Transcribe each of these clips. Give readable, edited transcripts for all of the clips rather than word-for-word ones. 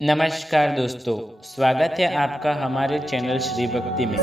नमस्कार दोस्तों, स्वागत है आपका हमारे चैनल श्री भक्ति में।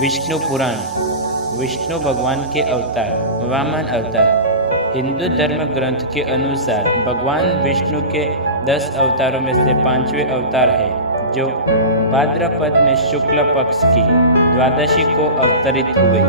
विष्णु पुराण, विष्णु भगवान के अवतार, वामन अवतार। हिंदू धर्म ग्रंथ के अनुसार भगवान विष्णु के 10 अवतारों में से 5वें अवतार है, जो भाद्रपद में शुक्ल पक्ष की द्वादशी को अवतरित हुए।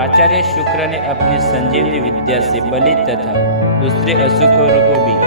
आचार्य शुक्र ने अपनी संजीवनी विद्या से बलि तथा दूसरे असुरों को भी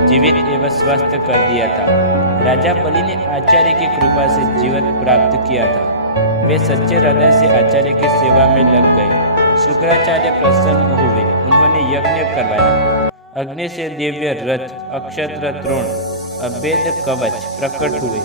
जीवित एवं स्वस्थ कर दिया था। राजा बलि ने आचार्य की कृपा से जीवन प्राप्त किया था। वे सच्चे हृदय से आचार्य की सेवा में लग गए। शुक्राचार्य प्रसन्न हुए। उन्होंने यज्ञ करवाया। अग्नि से दिव्य रथ, अक्षत्र तृण, अभेद कवच प्रकट हुए।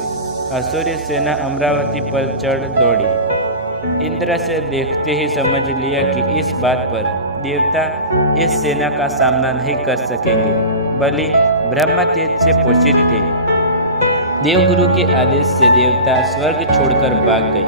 असुरी सेना अमरावती पर चढ़ दौड़ी। इंद्र से देखते ही समझ लिया कि इस बात पर देवता इस सेना का सामना नहीं कर सकेंगे। बलि ब्रह्म तेज से पोषित थे। देवगुरु के आदेश से देवता स्वर्ग छोड़कर भाग गए।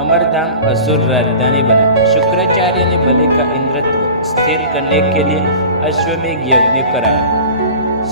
अमरधाम असुर राजधानी बना। शुक्राचार्य ने बलि का इंद्रत्व स्थिर करने के लिए अश्वमेघ यज्ञ कराया।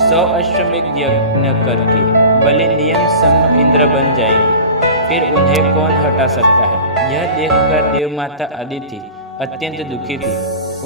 100 अश्वमेघ यज्ञ करके बलि नियम सम इंद्र बन जाएंगे। फिर उन्हें कौन हटा सकता है? यह देखकर देवमाता अदिति अत्यंत दुखी थी।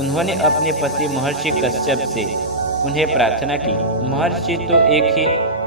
उन्होंने अपने पति महर्षि कश्यप से उन्हें प्रार्थना की। महर्षि तो एक ही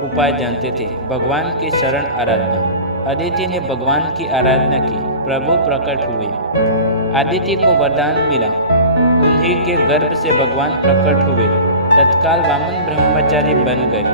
उपाय जानते थे, भगवान की शरण आराधना। अदिति ने भगवान की आराधना की। प्रभु प्रकट हुए। अदिति को वरदान मिला। उन्हीं के गर्भ से भगवान प्रकट हुए। तत्काल वामन ब्रह्मचारी बन गए।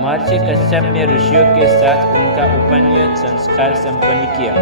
महर्षि कश्यप ने ऋषियों के साथ उनका उपनयन संस्कार संपन्न किया।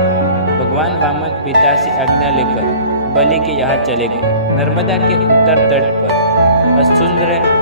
भगवान वामन पिता से आज्ञा लेकर बलि के यहाँ चले गए। नर्मदा के उत्तर तट पर असुंदर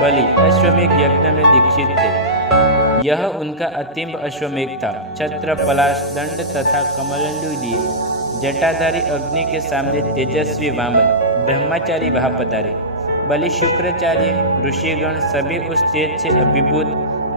बलि अश्वमेघ यज्ञ में दीक्षित थे। यह उनका अंतिम अश्वमेघ था। छत्र, पलाश, दंड तथा कमंडलू लिए जटाधारी अग्नि के सामने तेजस्वी वामन ब्रह्मचारी वहां पधारे। बलि, शुक्राचार्य, ऋषिगण सभी उस तेज से अभिभूत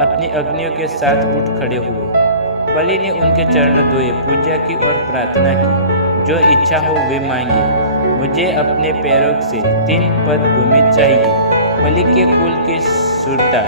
अपनी अग्नियों के साथ उठ खड़े हुए। बलि ने उनके चरण धोए, पूजा की और प्रार्थना की। जो इच्छा हो वे मांगे। मुझे अपने पैरों से 3 पद भूमि चाहिए। बलि के कुल की शूरता,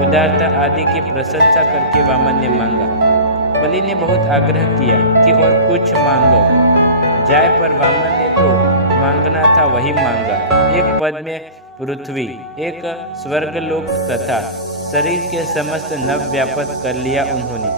उदारता आदि की प्रशंसा करके वामन ने मांगा। बलि ने बहुत आग्रह किया कि और कुछ मांगो जाए, पर वामन ने तो मांगना था वही मांगा। एक पद में पृथ्वी, एक स्वर्गलोक तथा शरीर के समस्त नव व्यापक कर लिया उन्होंने।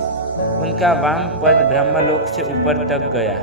उनका वाम पद ब्रह्मलोक से ऊपर तक गया।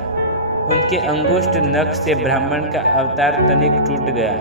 उनके अंगुष्ठ नख से ब्राह्मण का अवतार तनिक टूट गया।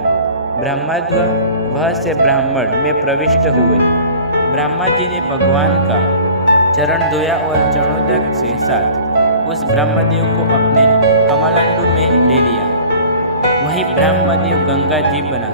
ब्रह्मध्व वह से ब्राह्मण में प्रविष्ट हुए। ब्रह्मा जी ने भगवान का चरण धोया और चरणोदक से साथ उस ब्रह्मदेव को अपने कमलंडू में ले लिया। वही ब्रह्मदेव गंगा जी बना।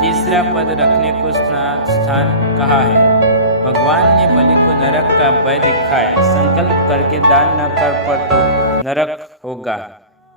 तीसरा पद रखने को स्थान कहा है। भगवान ने बलि को नरक का भय दिखाया। संकल्प करके दान न कर पर तो नरक होगा,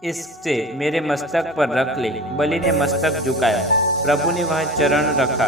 इससे मेरे मस्तक पर रख ले। बलि ने मस्तक झुकाया। प्रभु ने वह चरण रखा।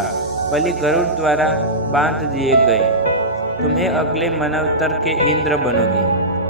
बलि गरुड़ द्वारा बांध दिए गए। तुम्हें अगले मनवतर के इंद्र बनोगे।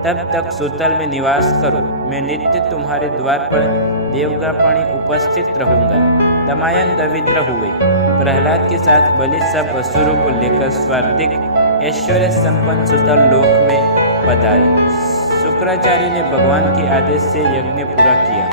तब तक सुतल में निवास करो। मैं नित्य तुम्हारे द्वार पर देवगापणी उपस्थित रहूंगा। दमायन दविद्र हुए। प्रहलाद के साथ बलि सब असुरों को लेकर स्वार्थिक ऐश्वर्य संपन्न सुतल लोक में पधारे। शुक्राचार्य ने भगवान के आदेश से यज्ञ पूरा किया।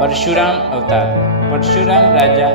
परशुराम अवतार। परशुराम राजा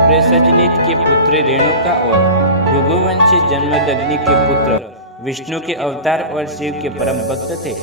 प्रेसजनित की पुत्री रेणुका और भृगुवंशी जन्मदग्नि के पुत्र विष्णु के अवतार और शिव के परम भक्त थे।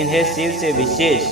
इन्हें शिव से विशेष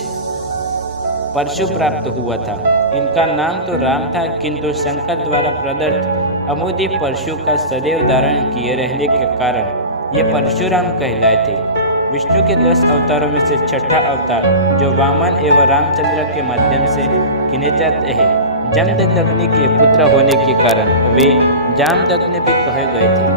परशु प्राप्त हुआ था। इनका नाम तो राम था, किंतु शंकर द्वारा प्रदत्त अमोदी परशु का सदैव धारण किए रहने के कारण ये परशुराम कहलाए थे। विष्णु के 10 अवतारों में से छठा अवतार, जो वामन एवं रामचंद्र के माध्यम से गिने जाते हैं, जमदग्नि के पुत्र होने के कारण वे जामदग्नि भी कहे गए थे।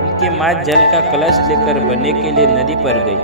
उनकी माँ जल का कलश लेकर बनने के लिए नदी पर गई।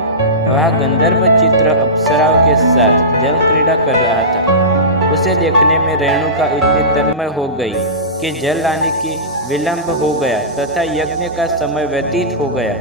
वहाँ गंधर्व चित्र अप्सराओं के साथ जल क्रीड़ा कर रहा था। उसे देखने में रेणुका इतनी तन्मय हो गई कि जल लाने की विलंब हो गया तथा यज्ञ का समय व्यतीत हो गया।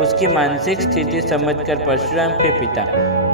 उसकी मानसिक स्थिति समझकर परशुराम के पिता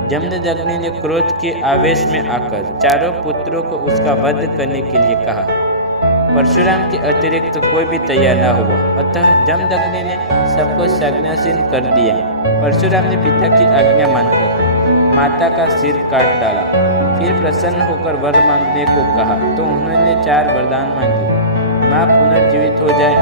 जमदग्नि ने क्रोध के आवेश में आकर चारों पुत्रों को उसका वध करने के लिए कहा। परशुराम के अतिरिक्त कोई भी तैयार न हुआ। अतः जमदग्नि ने सबको संज्ञासीन कर दिया। परशुराम ने पिता की आज्ञा मानकर माता का सिर काट डाला। फिर प्रसन्न होकर वर मांगने को कहा तो उन्होंने 4 वरदान मांगे। माँ पुनर्जीवित हो जाए,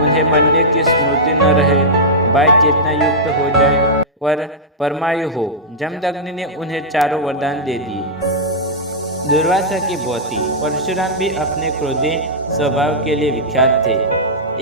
उन्हें मरने की स्मृति न रहे, बाई चेतना युक्त हो जाए और परमायु हो। जमदग्नि ने उन्हें चारों वरदान दे दिए। दुर्वासा की पोती परशुराम भी अपने क्रोधी स्वभाव के लिए विख्यात थे।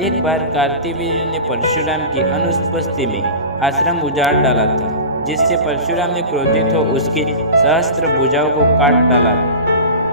एक बार कार्तिवीर्य ने परशुराम की अनुपस्थिति में आश्रम उजाड़ डाला था, जिससे परशुराम ने क्रोधित हो उसकी सहस्त्र भुजाओं को काट डाला।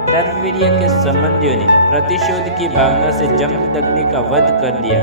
कार्तिवीर्य के संबंधियों ने प्रतिशोध की भावना से जमदग्नि का वध कर दिया।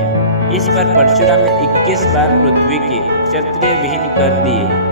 इस पर परशुराम ने 21 बार पृथ्वी के क्षत्रिय विहीन कर दिए।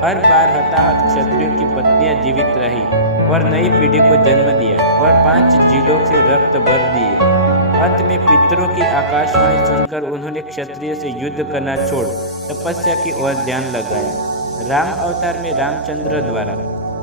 हर बार हताहत क्षत्रियों की पत्नियां जीवित रही और नई पीढ़ी को जन्म दिया और 5 जिलों से रक्त भर दिए। अंत में पितरों की आकाशवाणी सुनकर उन्होंने क्षत्रिय से युद्ध करना छोड़ तपस्या की ओर ध्यान लगाया। राम अवतार में रामचंद्र द्वारा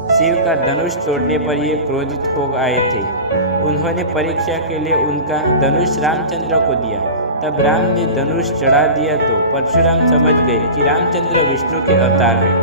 शिव का धनुष तोड़ने पर ये क्रोधित हो आए थे। उन्होंने परीक्षा के लिए उनका धनुष रामचंद्र को दिया। तब राम ने धनुष चढ़ा दिया तो परशुराम समझ गए कि रामचंद्र विष्णु के अवतार है,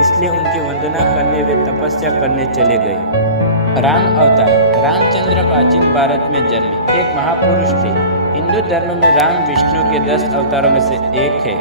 इसलिए उनकी वंदना करने वे तपस्या करने चले गए। राम अवतार रामचंद्र प्राचीन भारत में जन्मे एक महापुरुष थे। हिंदू धर्म में राम विष्णु के 10 अवतारों में से एक है।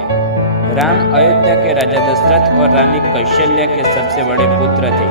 राम अयोध्या के राजा दशरथ और रानी कौशल्या के सबसे बड़े पुत्र थे।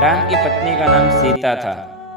राम की पत्नी का नाम सीता था,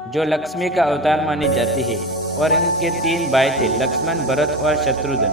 जो लक्ष्मी का अवतार मानी जाती है, और इनके 3 भाई थे, लक्ष्मण, भरत और शत्रुघ्न।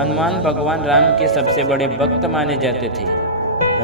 हनुमान भगवान राम के सबसे बड़े भक्त माने जाते थे।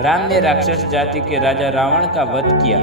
राम ने राक्षस जाति के राजा रावण का वध किया।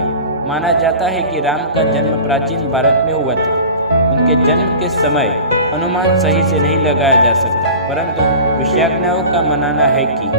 माना जाता है कि राम का जन्म प्राचीन भारत में हुआ था। उनके जन्म के समय अनुमान सही से नहीं लगाया जा सकता, परंतु विशेषज्ञों का मानना है कि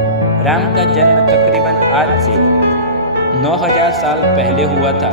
राम का जन्म तकरीबन आज से 9000 साल पहले हुआ था।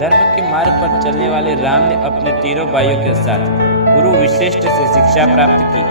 धर्म के मार्ग पर चलने वाले राम ने अपने तीनों भाइयों के साथ गुरु वशिष्ठ से शिक्षा प्राप्त की।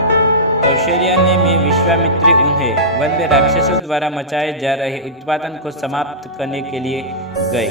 कौशल्या में विश्वामित्री उन्हें वन में राक्षसों द्वारा मचाए जा रहे उत्पादन को समाप्त करने के लिए गए।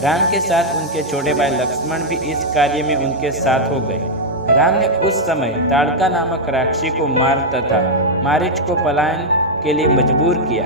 राम के साथ उनके छोटे भाई लक्ष्मण भी इस कार्य में उनके साथ हो गए। राम ने उस समय ताड़का नामक राक्षसी को मार तथा मारीच को पलायन के लिए मजबूर किया।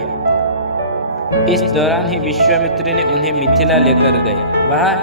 इस दौरान ही विश्वामित्री ने उन्हें मिथिला लेकर गए। वहाँ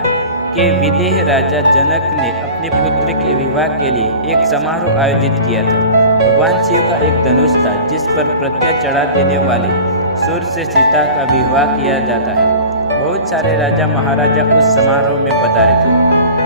के विदेह राजा जनक ने अपने पुत्र के विवाह के लिए एक समारोह आयोजित किया था। भगवान शिव का एक धनुष था, जिस पर प्रत्यय चढ़ा देने वाले सूर्य से सीता का विवाह किया जाता है। बहुत सारे राजा महाराजा उस समारोह में पधारे थे।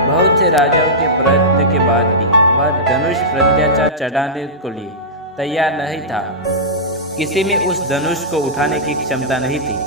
बहुत से राजाओं के प्रयत्न के बाद भी वह धनुष प्रत्याचार चढ़ाने के लिए तैयार नहीं था। किसी में उस धनुष को उठाने की क्षमता नहीं थी।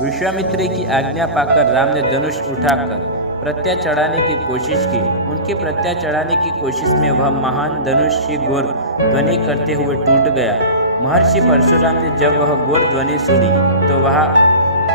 विश्वामित्री की आज्ञा पाकर राम ने धनुष उठाकर प्रत्यय चढ़ाने की कोशिश की। उनके प्रत्यय चढ़ाने की कोशिश में वह महान धनुष घोर ध्वनि करते हुए टूट गया। महर्षि परशुराम ने जब वह घोर ध्वनि सुनी तो वहां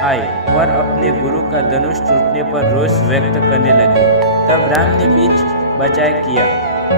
आए और अपने गुरु का धनुष टूटने पर रोष व्यक्त करने लगे। तब राम ने बीच बचाव किया।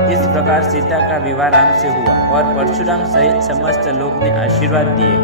इस प्रकार सीता का विवाह राम से हुआ और परशुराम सहित समस्त लोग ने आशीर्वाद दिए।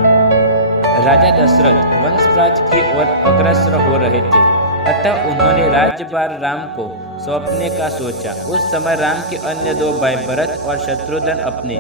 राजा दशरथ वंशराज की ओर अग्रसर हो रहे थे, अतः उन्होंने राज्यभार राम को सौंपने का सोचा। उस समय राम के अन्य 2 भाई भरत और शत्रुघ्न अपने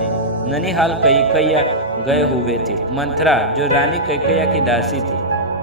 ननिहाल कैकैया गए हुए थे। मंथरा, जो रानी कैकैया की दासी थी,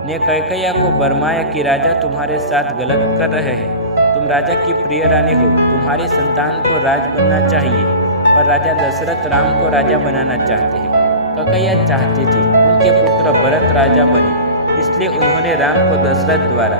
ने कैकैया को बरमाया कि राजा तुम्हारे साथ गलत कर रहे हैं। तुम राजा की प्रिय रानी हो, तुम्हारी संतान को राज बनना चाहिए। पर राजा दशरथ राम को राजा बनाना चाहते हैं। कैकैया चाहती थी उनके पुत्र भरत राजा बने, इसलिए उन्होंने राम को दशरथ द्वारा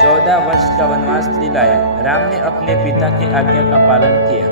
14 वर्ष का वनवास दिलाया। राम ने अपने पिता की आज्ञा का पालन किया।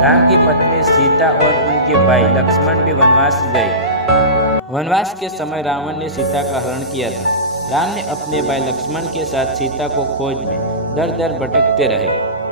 राम की पत्नी सीता और उनके भाई लक्ष्मण भी वनवास गए। वनवास के समय रावण ने सीता का हरण किया था। राम ने अपने भाई लक्ष्मण के साथ सीता को खोज में दर दर भटकते रहे।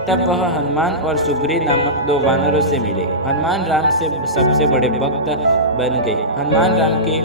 तब वह हनुमान और सुग्रीव नामक 2 वानरों से मिले। हनुमान राम से सबसे बड़े भक्त बन गए। हनुमान राम के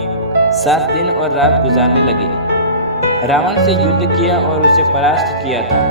साथ दिन और रात गुजारने लगे। रावण से युद्ध किया और उसे परास्त किया था।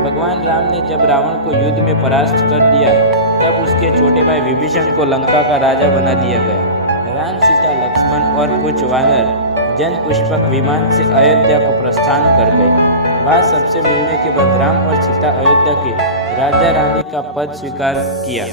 भगवान राम ने जब रावण को युद्ध में परास्त कर दिया, तब उसके छोटे भाई विभीषण को लंका का राजा बना दिया गया। राम, सीता, लक्ष्मण और कुछ वानर जन पुष्पक विमान से अयोध्या को प्रस्थान कर गए। वहाँ सबसे मिलने के बाद राम और सीता अयोध्या के राजा रानी का पद स्वीकार किया।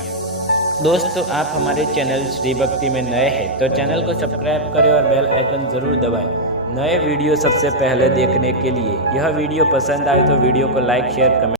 दोस्तों, आप हमारे चैनल श्री भक्ति में नए हैं तो चैनल को सब्सक्राइब करें और बेल आइकन ज़रूर दबाएं। नए वीडियो सबसे पहले देखने के लिए। यह वीडियो पसंद आए तो वीडियो को लाइक शेयर कमेंट